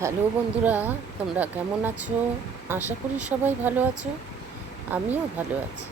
Hello বন্ধুরা, তোমরা কেমন আছো? আশা করি সবাই ভালো আছো। আমিও ভালো আছি।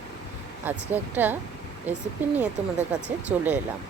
আজকে একটা রেসিপি নিয়ে তোমাদের কাছে চলে এলাম।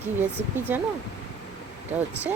কী রেসিপি জানো? এটা হচ্ছে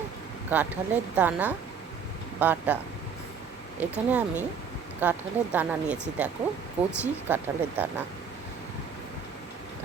কাঁঠালের দানা বাটা। এখানে আমি কাঁঠালের দানা নিয়েছি, দেখো কচি কাঁঠালের দানা।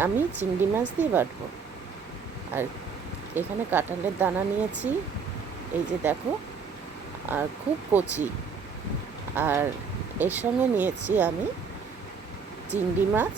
আমি চিংড়ি মাছ দিয়ে বাটবো। আর এখানে কাঁঠালের দানা নিয়েছি, এই যে দেখো, আর খুব কচি। আর এর সঙ্গে নিয়েছি আমি চিংড়ি মাছ,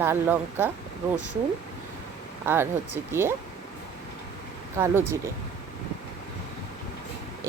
লাল লঙ্কা, রসুন, আর হচ্ছে গিয়ে কালো জিরে।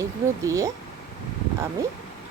এগুলো দিয়ে আমি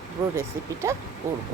পুরো রেসিপিটা করব।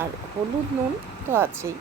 আর হলুদ নুন তো আছেই,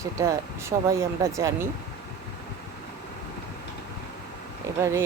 সেটা সবাই আমরা জানি। এবারে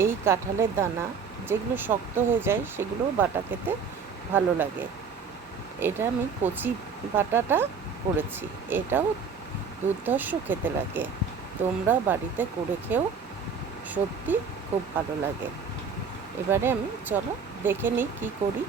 এই কাঁঠালের দানা যেগুলো শক্ত হয়ে যায় সেগুলো বাটা খেতে ভালো লাগে। এটা আমি কচি বাটাটা করেছি, এটাও দুর্ধর্ষ খেতে লাগে। তোমরা বাড়িতে করে খেও, সত্যি খুব ভালো লাগে। এবারে আমি চলো দেখে নিই কী করি।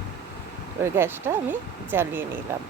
এবার গ্যাসটা আমি জ্বালিয়ে নিলাম,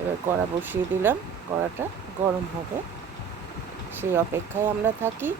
এবার কড়া বসিয়ে দিলাম। কড়াটা গরম হবে, সেই অপেক্ষায় আমরা থাকি।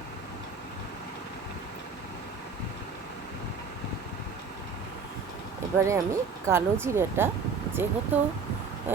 এবারে আমি কালো জিরেটা, যেহেতু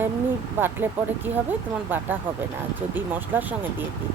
এমনি বাটলে পরে কি হবে, তোমার বাটা হবে না যদি মশলার সঙ্গে দিয়ে দিই।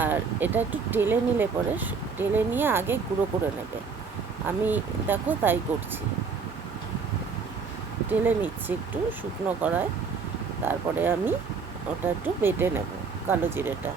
আর এটা একটু টেলে নিলে পরে, টেলে নিয়ে আগে গুঁড়ো করে নেবে। আমি দেখো তাই করছি, টেলে নিচ্ছি একটু শুকনো কড়ায়। তারপরে আমি ওটা একটু বেটে নেব। কালো জিরেটা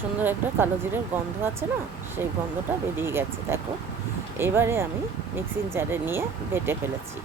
সুন্দর একটা কালো জিরের গন্ধ আছে না, সেই গন্ধটা বেরিয়ে গেছে দেখো। এবারে আমি মিক্সিং জারে নিয়ে বেটে ফেলেছি।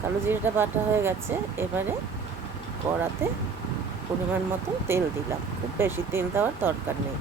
কালো জিরেটা বাটা হয়ে গেছে। এবারে কড়াতে পরিমাণ মতো তেল দিলাম, খুব বেশি তেল দেওয়ার দরকার নেই।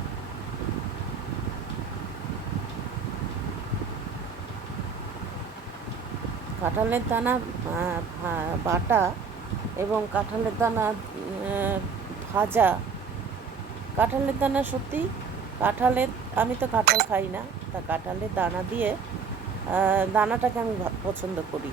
কাঁঠালের দানা বাটা এবং কাঁঠালের দানা ভাজা। কাঁঠালের দানা সত্যি, আমি তো কাঁঠাল খাই না, তা কাঁঠালের দানা দিয়ে দানাটাকে আমি পছন্দ করি।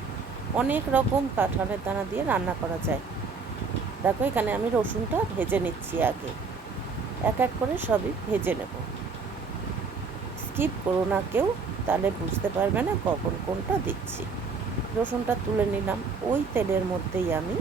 অনেক রকম কাঁঠালের দানা দিয়ে রান্না করা যায়। দেখো এখানে আমি রসুনটা ভেজে নিচ্ছি আগে, এক এক করে সবই ভেজে নেব। স্কিপ করো না কেউ, তাহলে বুঝতে পারবে না কখন কোনটা দিচ্ছি। রসুনটা তুলে নিলাম, ওই তেলের মধ্যেই আমি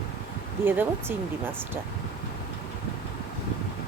দিয়ে দেবো চিংড়ি মাছটা।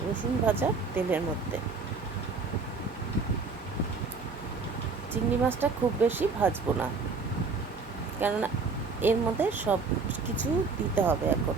রসুন ভাজা তেলের মধ্যে চিংড়ি মাছটা খুব বেশি ভাজবো না, কেননা এর মধ্যে সব কিছু দিতে হবে এখন।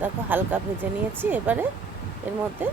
দেখো হালকা ভেজে নিয়েছি। এবারে এর মধ্যে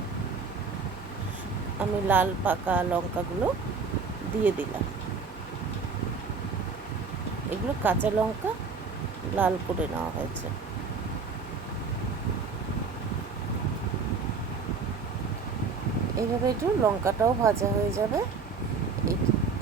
আমি লাল পাকা লঙ্কাগুলো দিয়ে দিলাম। এগুলো কাঁচা লঙ্কা লাল করে নেওয়া হয়েছে। এইভাবে একটু লঙ্কাটাও ভাজা হয়ে যাবে।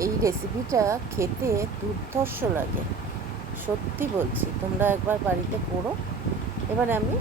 এই রেসিপিটা খেতে দুর্ধর্ষ লাগে, সত্যি বলছি, তোমরা একবার বাড়িতে করো। এবারে আমি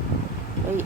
ওই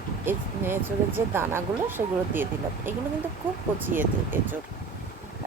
এঁচোড়ের যে দানাগুলো সেগুলো দিয়ে দিলাম। এগুলো কিন্তু খুব কচি এঁচোড়,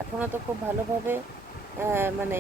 এখনও তো খুব ভালোভাবে মানে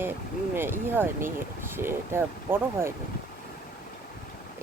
হয়নি, সেটা বড় হয়নি।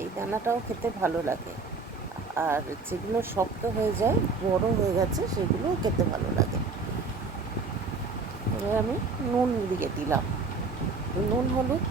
এই দানাটাও খেতে ভালো লাগে। আর যেগুলো শক্ত হয়ে যায়, বড় হয়ে গেছে, সেগুলোও খেতে ভালো লাগে। এবার আমি নুন দিয়ে দিলাম, নুন হলুদ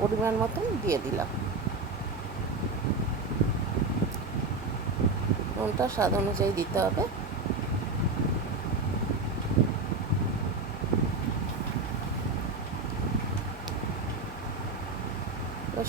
পরিমাণ মতন দিয়ে দিলাম। নুনটা স্বাদ অনুযায়ী দিতে হবে।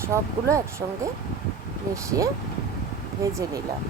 সবগুলো একসঙ্গে মিশিয়ে ভেজে নিলাম।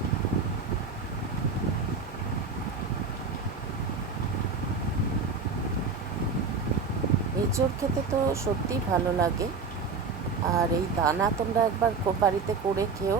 এঁচোড় খেতে তো সত্যিই ভালো লাগে। আর এই দানা তোমরা একবার বাড়িতে করে খেও,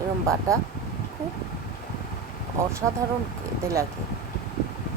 এরম বাটা খুব অসাধারণ খেতে লাগে।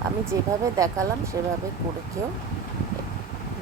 আমি যেভাবে দেখালাম সেভাবে করে খেও।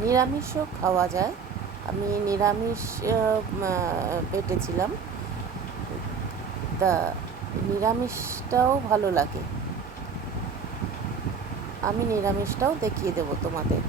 নিরামিষও খাওয়া যায়, আমি নিরামিষ বেটেছিলাম, তা নিরামিষটাও ভালো লাগে। আমি নিরামিষটাও দেখিয়ে দেবো তোমাদের।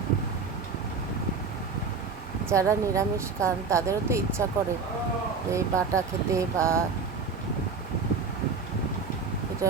যারা নিরামিষ খান তাদেরও তো ইচ্ছা করে এই বাটা খেতে, বা এটা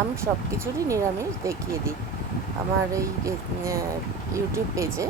আমি সব কিছুরই নিরামিষ দেখিয়ে দিই আমার এই ইউটিউব পেজে,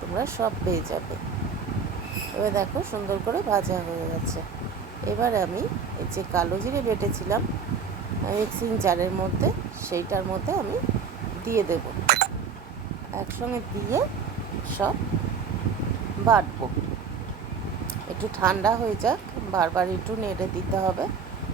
তোমরা সব পেয়ে যাবে। এবার দেখো সুন্দর করে ভাজা হয়ে গেছে। এবার আমি এই যে কালো জিরে বেটেছিলাম মিক্সিং জারের মধ্যে, সেইটার মধ্যে আমি দিয়ে দেব, একসঙ্গে দিয়ে সব বাটবো। একটু ঠান্ডা হয়ে যাক, বারবার একটু নেড়ে দিতে হবে,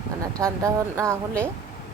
মানে ঠান্ডা না হলে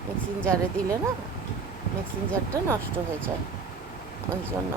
মিক্সিং জারে দিলে না মিক্সিং জারটা নষ্ট হয়ে যায়। ওই জন্য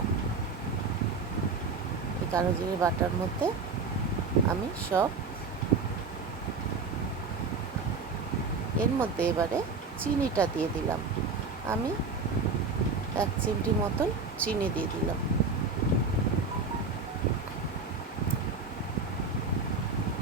এই কালো জিরে বাটার মধ্যে আমি সব, এর মধ্যে এবারে চিনিটা দিয়ে দিলাম। আমি 1 চিমটি মতন চিনি দিয়ে দিলাম।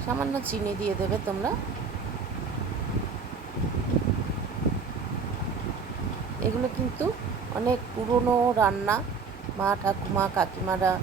সামান্য চিনি দিয়ে দেবে তোমরা। এগুলো কিন্তু অনেক পুরনো রান্না, মা ঠাকুমা কাকিমারা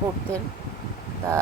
করতেন। তা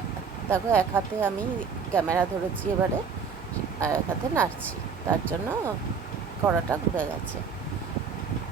দেখো এক হাতে আমি ক্যামেরা ধরেছি এবারে, আর এক হাতে নাড়ছি, তার জন্য কড়াটা ঘুরে গেছে।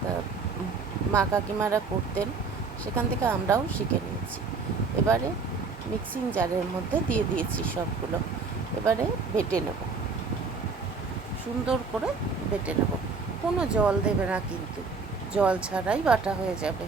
তা মা কাকিমারা করতেন, সেখান থেকে আমরাও শিখে নিয়েছি। এবারে মিক্সিং জারের মধ্যে দিয়ে দিয়েছি সবগুলো। এবারে বেটে নেব, সুন্দর করে বেটে নেব। কোনো জল দেবে না কিন্তু, জল ছাড়াই বাটা হয়ে যাবে।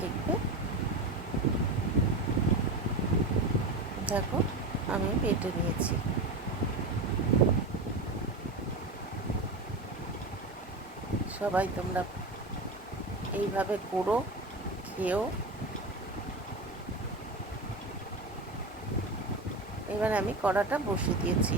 দেখবে, দেখো আমি বেটে নিয়েছি। সবাই তোমরা এইভাবে করো, খেয়েও। এবার আমি কড়াটা বসিয়ে দিয়েছি,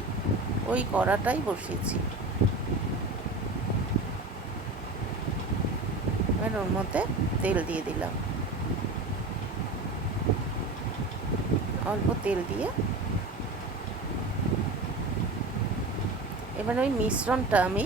ওই কড়াটাই বসিয়েছি। এবার ওর মধ্যে তেল দিয়ে দিলাম, অল্প তেল দিয়ে এবার ওই মিশ্রণটা আমি,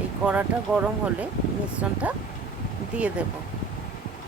এই কড়াটা গরম হলে মিশ্রণটা দিয়ে দেব,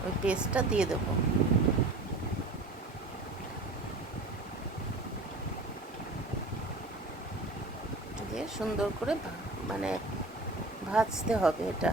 ওই পেস্টটা দিয়ে দেব। দিয়ে সুন্দর করে মানে ভাজতে হবে। এটা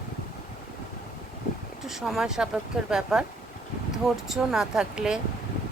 একটু সময় সাপেক্ষের ব্যাপার, ধৈর্য না থাকলে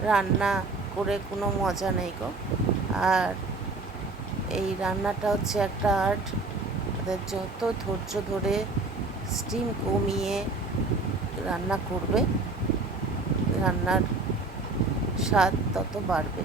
রান্না করে কোনো মজা নেই গো। আর এই রান্নাটা হচ্ছে একটা আর্ট, যত ধৈর্য ধরে স্টিম কমিয়ে রান্না করবে, রান্নার স্বাদ তত বাড়বে।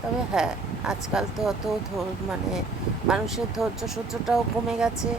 তবে হ্যাঁ, আজকাল তো অত মানে মানুষের ধৈর্য সহ্যটাও কমে গেছে,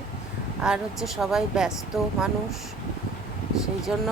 আর হচ্ছে সবাই ব্যস্ত মানুষ, সেই জন্য।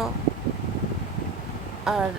আর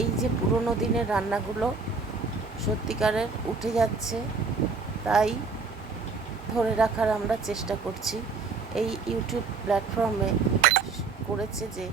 এই যে পুরোনো দিনের রান্নাগুলো সত্যিকারের উঠে যাচ্ছে, তাই ধরে রাখার আমরা চেষ্টা করছি। এই ইউটিউব প্ল্যাটফর্মে করেছে যে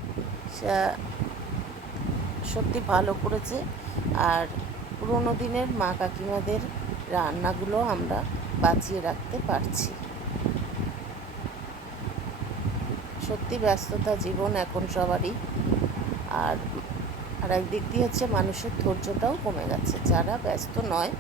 সত্যি ভালো করেছে, আর পুরোনো দিনের মা কাকিমাদের রান্নাগুলো আমরা বাঁচিয়ে রাখতে পারছি। সত্যি ব্যস্ততা জীবন এখন সবারই, আর একদিক দিয়ে হচ্ছে মানুষের ধৈর্যটাও কমে গেছে। যারা ব্যস্ত নয়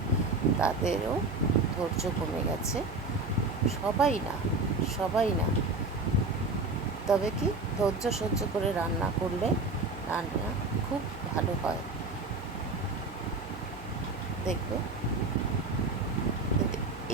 তাদেরও ধৈর্য কমে গেছে, সবাই না, সবাই না। তবে কি, ধৈর্য সহ্য করে রান্না করলে রান্না খুব ভালো হয়, দেখবে।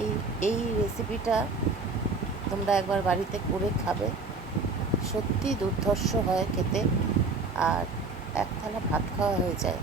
এই এই রেসিপিটা তোমরা একবার বাড়িতে করে খাবে, সত্যি দুর্ধর্ষ হয় খেতে, আর এক থালা ভাত খাওয়া হয়ে যায়।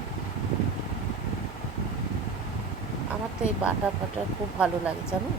আমার তো এই বাটা ফাটা খুব ভালো লাগে, জানো।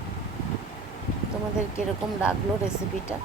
তোমাদের কীরকম লাগলো রেসিপিটা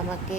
আমাকে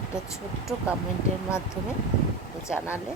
একটা ছোট্ট কমেন্টের মাধ্যমে জানালে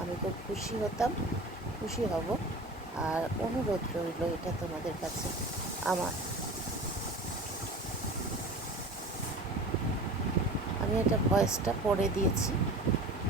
আমি খুব খুশি হব। আর অনুরোধ রইল এটা তোমাদের কাছে আমার। আমি এটা ভয়েসটা পড়ে দিয়েছি,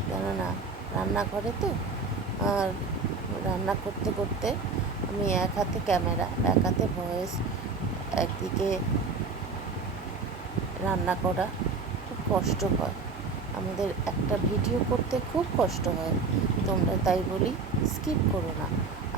কেননা রান্নাঘরে তো, আর রান্না করতে করতে আমি এক হাতে ক্যামেরা, এক হাতে ভয়েস, একদিকে রান্না করা, খুব কষ্ট হয়। আমাদের একটা ভিডিও করতে খুব কষ্ট হয়। তোমরা তাই বলি স্কিপ করো না।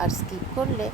আর স্কিপ করলে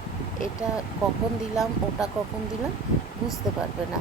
এটা কখন দিলাম ওটা কখন দিলাম বুঝতে পারবে না।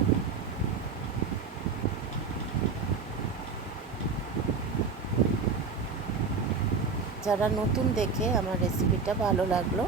যারা নতুন দেখে আমার রেসিপিটা ভালো লাগলো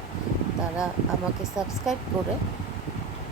তারা আমাকে সাবস্ক্রাইব করে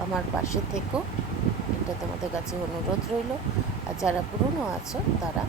আমার পাশে থেকো, এটা তোমাদের কাছে অনুরোধ রইল। আর যারা পুরনো আছো তারা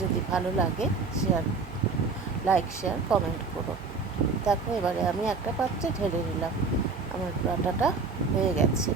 যদি ভালো লাগে লাইক শেয়ার কমেন্ট করো। দেখো এবারে আমি একটা পাত্রে ঢেলে নিলাম, আমার বাটাটা হয়ে গেছে।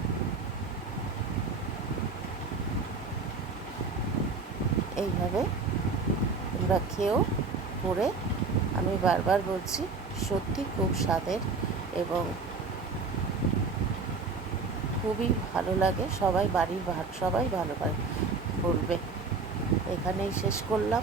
এইভাবে তোমরা খেয়েও করে, আমি বারবার বলছি সত্যি খুব স্বাদের এবং খুবই ভালো লাগে। সবাই বাড়ির সবাই ভালো বলবে। এখানেই শেষ করলাম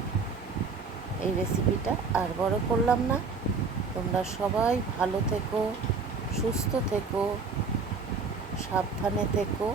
এই রেসিপিটা, আর বড় করলাম না। তোমরা সবাই ভালো থেকো, সুস্থ থেকো, সাবধানে থেকো,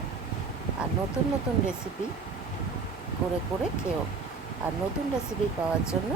আর নতুন নতুন রেসিপি করে করে খেও। আর নতুন রেসিপি পাওয়ার জন্য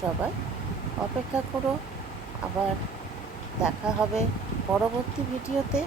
সবাই অপেক্ষা করো। আবার দেখা হবে পরবর্তী ভিডিওতে।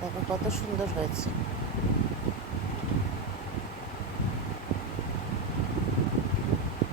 দেখো কত সুন্দর হয়েছে।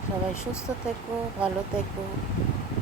সবাই সুস্থ থেকো, ভালো থেকো,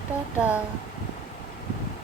টাটা।